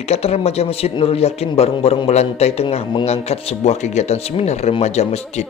Ikatan Remaja Masjid Nurul Yakin Barong-Barong Melantai Tengah mengangkat sebuah kegiatan seminar remaja masjid.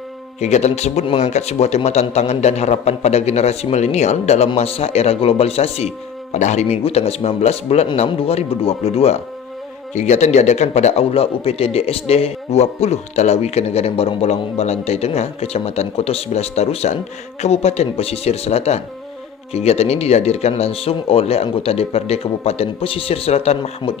Kegiatan tersebut mengangkat sebuah tema tantangan dan harapan pada generasi milenial dalam masa era globalisasi pada hari Minggu tanggal 19 bulan 6 2022. Kegiatan diadakan pada Aula UPT DSD 20 Talawi Kenegarian Barong-Barong Melantai Tengah, Kecamatan Kotos 11 Tarusan, Kabupaten Pesisir Selatan. Kegiatan ini dihadirkan langsung oleh anggota DPRD Kabupaten Pesisir Selatan Mahmud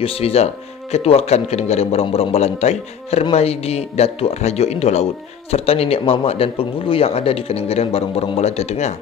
Yusrizal, Ketua KAN Kenegarian Barong-Barong Melantai, Hermaidi Datuk Rajo Indo Laut, serta nenek mama dan penghulu yang ada di Kenegarian Barong-Barong Melantai Tengah.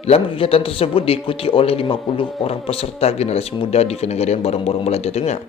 Dalam kegiatan tersebut diikuti oleh 50 orang peserta generasi muda di Kenegarian Barong-Barong Melantai Tengah.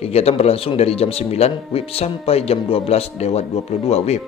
Kegiatan berlangsung dari jam 9 WIB sampai jam 12 lewat 22 WIB.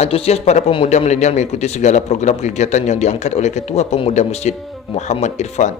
Antusias para pemuda milenial mengikuti segala program kegiatan yang diangkat oleh Ketua Pemuda Masjid Muhammad Irfan.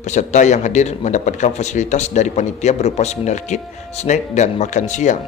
Peserta yang hadir mendapatkan fasilitas dari panitia berupa seminar kit, snack dan makan siang.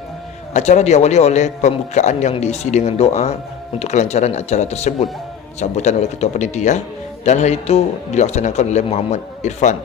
Acara diawali oleh pembukaan yang diisi dengan doa untuk kelancaran acara tersebut, sambutan oleh Ketua Panitia, dan hal itu dilaksanakan oleh Muhammad Irfan.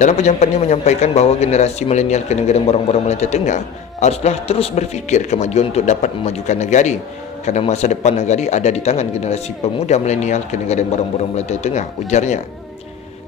Dalam penyampaiannya menyampaikan bahawa generasi milenial Kenegarian Barong-Barong Melantai Tengah haruslah terus berfikir kemajuan untuk dapat memajukan negari, karena masa depan negari ada di tangan generasi pemuda milenial Kenegarian Barong-Barong Melantai Tengah, ujarnya.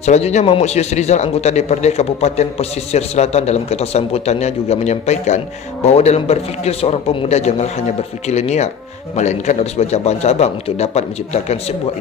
Selanjutnya, Mahmud Yusrizal, anggota DPRD Kabupaten Pesisir Selatan, dalam kata sambutannya juga menyampaikan bahawa dalam berfikir seorang pemuda janganlah hanya berfikir linear, melainkan harus bercabang-cabang untuk dapat menciptakan sebuah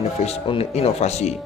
inovasi.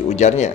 Ujarnya.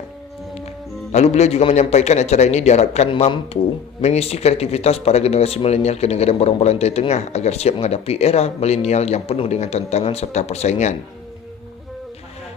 Lalu beliau juga menyampaikan acara ini diharapkan mampu mengisi kreativitas para generasi milenial Kenegarian Barong-Barong Melantai Tengah agar siap menghadapi era milenial yang penuh dengan tantangan serta persaingan.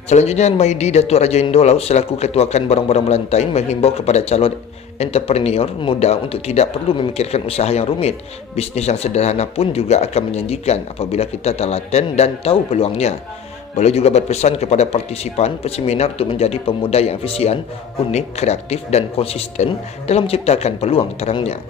Selanjutnya, Maidi Datuk Rajo Indo Laut selaku Ketua KAN Barong-Barong Melantai menghimbau kepada calon entrepreneur muda untuk tidak perlu memikirkan usaha yang rumit. Bisnis yang sederhana pun juga akan menjanjikan apabila kita telaten dan tahu peluangnya. Beliau juga berpesan kepada partisipan peseminar untuk menjadi pemuda yang efisien, unik, kreatif dan konsisten dalam menciptakan peluang terangnya.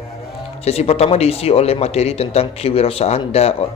Sesi pertama diisi oleh materi tentang kewirausahaan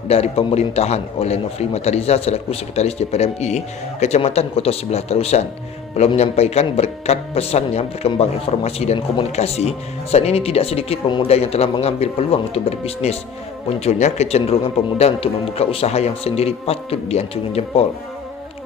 dari pemerintahan oleh Nofri Matariza selaku Sekretaris DPRMI Kecamatan Kotos 11 Tarusan. Beliau menyampaikan berkat pesannya berkembang informasi dan komunikasi, saat ini tidak sedikit pemuda yang telah mengambil peluang untuk berbisnis. Munculnya kecenderungan pemuda untuk membuka usaha yang sendiri patut diacungi jempol,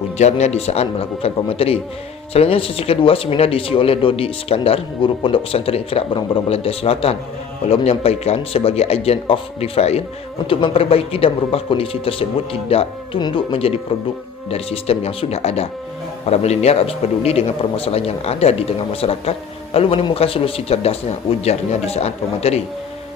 ujarnya di saat melakukan pemateri. Selanjutnya, sesi kedua seminar diisi oleh Dodi Iskandar, guru Pondok Pesantren Iqra Barong-Barong Melantai Selatan. Beliau menyampaikan sebagai agent of repair untuk memperbaiki dan merubah kondisi tersebut tidak tunduk menjadi produk dari sistem yang sudah ada. Para milenial harus peduli dengan permasalahan yang ada di tengah masyarakat lalu menemukan solusi cerdasnya, ujarnya di saat pemateri.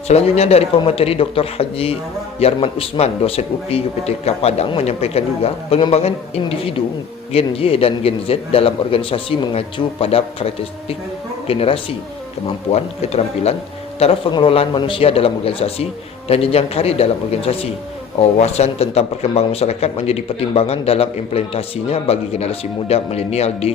Selanjutnya dari pemateri Dr. Haji Yarman Usman, dosen UPI UPTK Padang, menyampaikan juga pengembangan individu Gen Y dan Gen Z dalam organisasi mengacu pada karakteristik generasi, kemampuan, keterampilan, taraf pengelolaan manusia dalam organisasi dan jenjang karir dalam organisasi. Wawasan tentang perkembangan masyarakat menjadi pertimbangan dalam implementasinya bagi generasi muda milenial di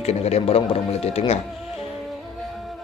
Kenegarian Barong-Barong Melantai Tengah.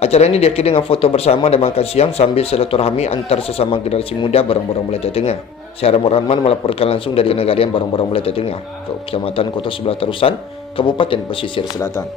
Acara ini diakhiri dengan foto bersama dan makan siang sambil silaturahmi antar sesama generasi muda Barong-Barong Melantai Tengah. Saya Ramur Rahman melaporkan langsung dari Kenegarian Barong-Barong Melantai Tengah, Kecamatan Kotos 11 Tarusan, Kabupaten Pesisir Selatan.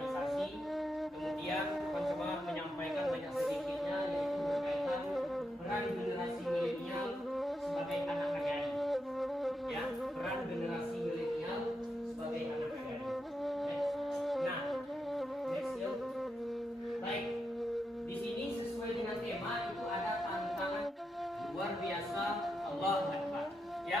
Luar biasa, Allah Akbar. Ya,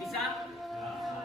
bisa?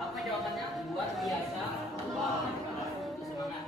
Apa jawabannya? Luar biasa, Allah Akbar. Semangat.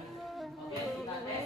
Oke, kita tes.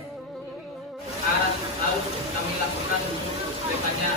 Harus kami lakukan untuk bertanya